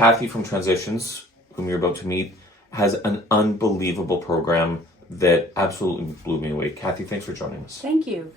Cathy from Transitions, whom you're about to meet, has an unbelievable program that absolutely blew me away. Cathy, thanks for joining us. Thank you.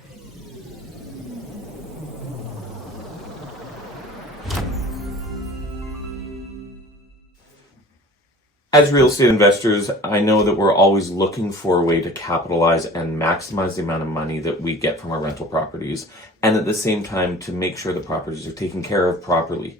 As real estate investors, I know that we're always looking for a way to capitalize and maximize the amount of money that we get from our rental properties, and at the same time to make sure the properties are taken care of properly.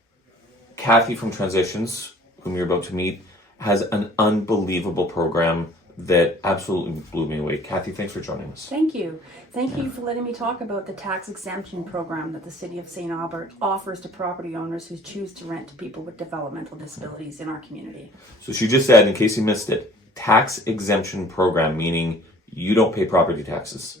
Cathy from Transitions, whom you're about to meet, has an unbelievable program that absolutely blew me away. Cathy, thanks for joining us. Thank you. Thank you for letting me talk about the tax exemption program that the City of St. Albert offers to property owners who choose to rent to people with developmental disabilities in our community. So she just said, in case you missed it, tax exemption program, meaning you don't pay property taxes.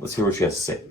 Let's hear what she has to say.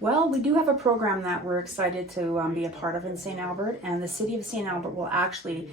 Well, we do have a program that we're excited to be a part of in St. Albert, and the City of St. Albert will actually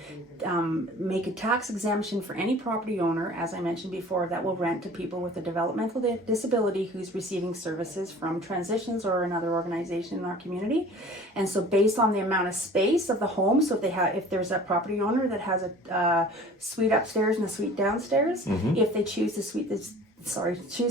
make a tax exemption for any property owner, as I mentioned before, that will rent to people with a developmental disability who's receiving services from Transitions or another organization in our community. And so based on the amount of space of the home, so if there's a property owner that has a suite upstairs and a suite downstairs, if they choose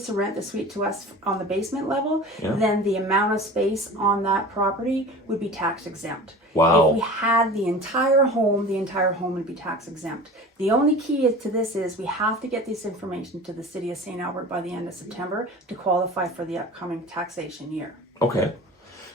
to rent the suite to us on the basement level, then the amount of space on that property would be tax exempt. Wow. If we had the entire home would be tax exempt. The only key to this is we have to get this information to the City of St. Albert by the end of September to qualify for the upcoming taxation year. Okay.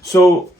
So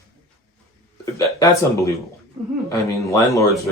that's unbelievable. I mean, landlords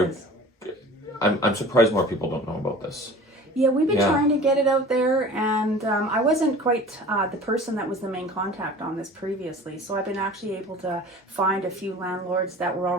I'm surprised more people don't know about this. Yeah, we've been trying to get it out there, and I wasn't quite the person that was the main contact on this previously, so I've been actually able to find a few landlords that were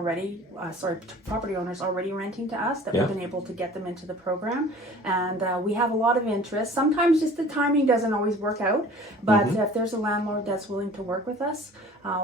property owners already renting to us, that we've been able to get them into the program, and we have a lot of interest. Sometimes just the timing doesn't always work out, but if there's a landlord that's willing to work with us,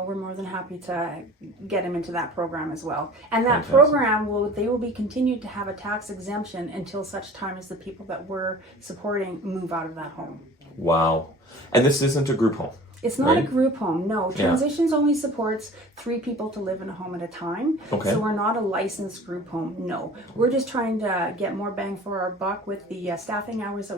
we're more than happy to get him into that program as well. And that program they will be continued to have a tax exemption until such time as the people that we're supporting move out of that home. Wow. And this isn't a group home? It's not a group home, no. Transitions only supports 3 people to live in a home at a time. Okay. So we're not a licensed group home, no. We're just trying to get more bang for our buck with the staffing hours that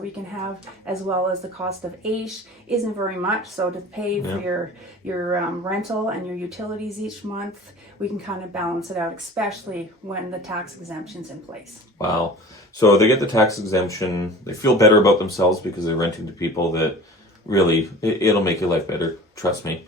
we can have, as well as the cost of AISH isn't very much. So to pay for your rental and your utilities each month, we can kind of balance it out, especially when the tax exemption's in place. Wow. So they get the tax exemption, they feel better about themselves because they're renting to people that really, it'll make your life better, trust me.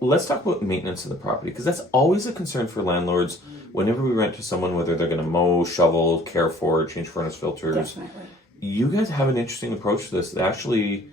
Let's talk about maintenance of the property, because that's always a concern for landlords whenever we rent to someone, whether they're going to mow, shovel, care for, change furnace filters. Definitely. You guys have an interesting approach to this that actually,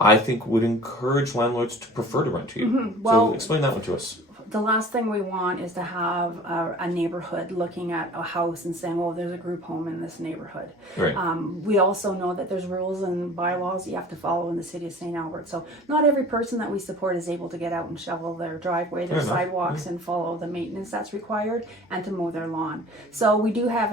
I think, would encourage landlords to prefer to rent to you. Well, so explain that one to us. The last thing we want is to have a neighborhood looking at a house and saying, well, there's a group home in this neighborhood. Right. We also know that there's rules and bylaws you have to follow in the City of St. Albert. So not every person that we support is able to get out and shovel their driveway, their sidewalks, and follow the maintenance that's required, and to mow their lawn. So we do have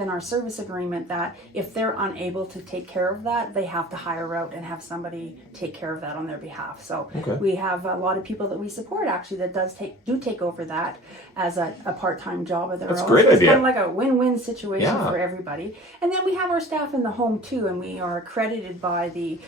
in our service agreement that if they're unable to take care of that, they have to hire out and have somebody take care of that on their behalf. So we have a lot of people that we support actually that do take over that as a part-time job of their own. That's a great It's idea. kind of like a win-win situation for everybody. And then we have our staff in the home too, and we are accredited by the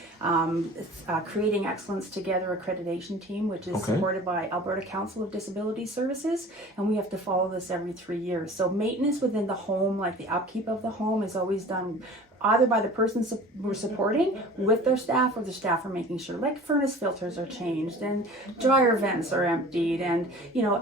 Creating Excellence Together accreditation team, which is supported by Alberta Council of Disability Services, and we have to follow this every 3 years. So maintenance within the home, like the upkeep of the home, is always done either by the person we're supporting with their staff, or the staff are making sure like furnace filters are changed and dryer vents are emptied, and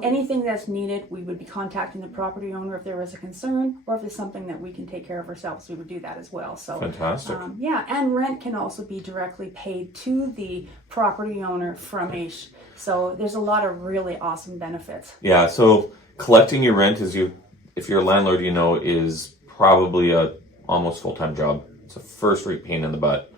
anything that's needed, we would be contacting the property owner if there was a concern, or if it's something that we can take care of ourselves, we would do that as well. So fantastic. And rent can also be directly paid to the property owner from AISH. So there's a lot of really awesome benefits. Yeah, so collecting your rent if you're a landlord, is probably a almost full-time job. It's a first-rate pain in the butt.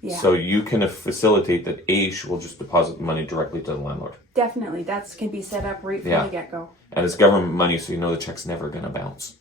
Yeah. So you can facilitate that AISH will just deposit the money directly to the landlord. Definitely. That can be set up right from the get-go. And it's government money, so the check's never going to bounce.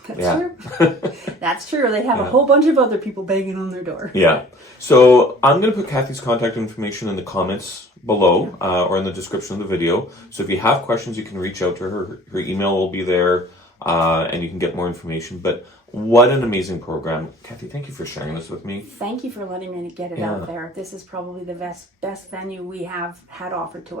That's true. That's true. They'd have a whole bunch of other people banging on their door. Yeah. So I'm going to put Cathy's contact information in the comments below or in the description of the video. So if you have questions, you can reach out to her. Her email will be there. and you can get more information. But what an amazing program. Cathy, thank you for sharing this with me. Thank you for letting me get it out there. This is probably the best venue we have had offered to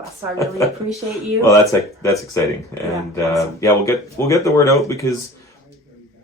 us. So I really appreciate you. Well, that's exciting. And awesome. We'll get the word out, because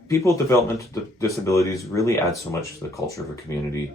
people with developmental disabilities really add so much to the culture of a community.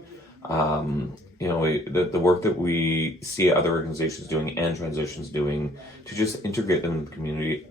The work that we see other organizations doing and Transitions doing to just integrate them in the community.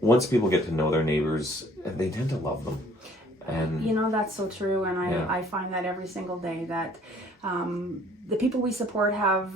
Once people get to know their neighbors, they tend to love them. And that's so true, and I find that every single day that the people we support have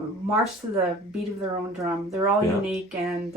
marched to the beat of their own drum. They're all unique, and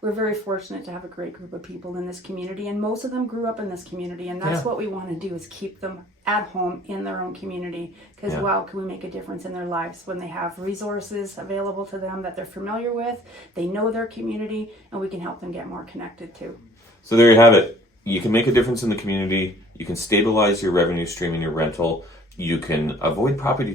we're very fortunate to have a great group of people in this community, and most of them grew up in this community, and that's what we want to do, is keep them at home in their own community, because can we make a difference in their lives when they have resources available to them that they're familiar with, they know their community, and we can help them get more connected too. So there you have it. You can make a difference in the community. You can stabilize your revenue stream in your rental. You can avoid property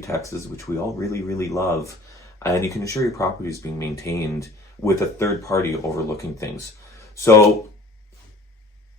taxes, which we all really, really love. And you can ensure your property is being maintained with a third party overlooking things. So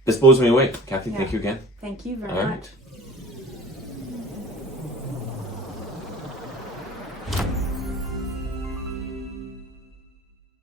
this blows me away. Cathy, thank you again. Thank you very all much. Right.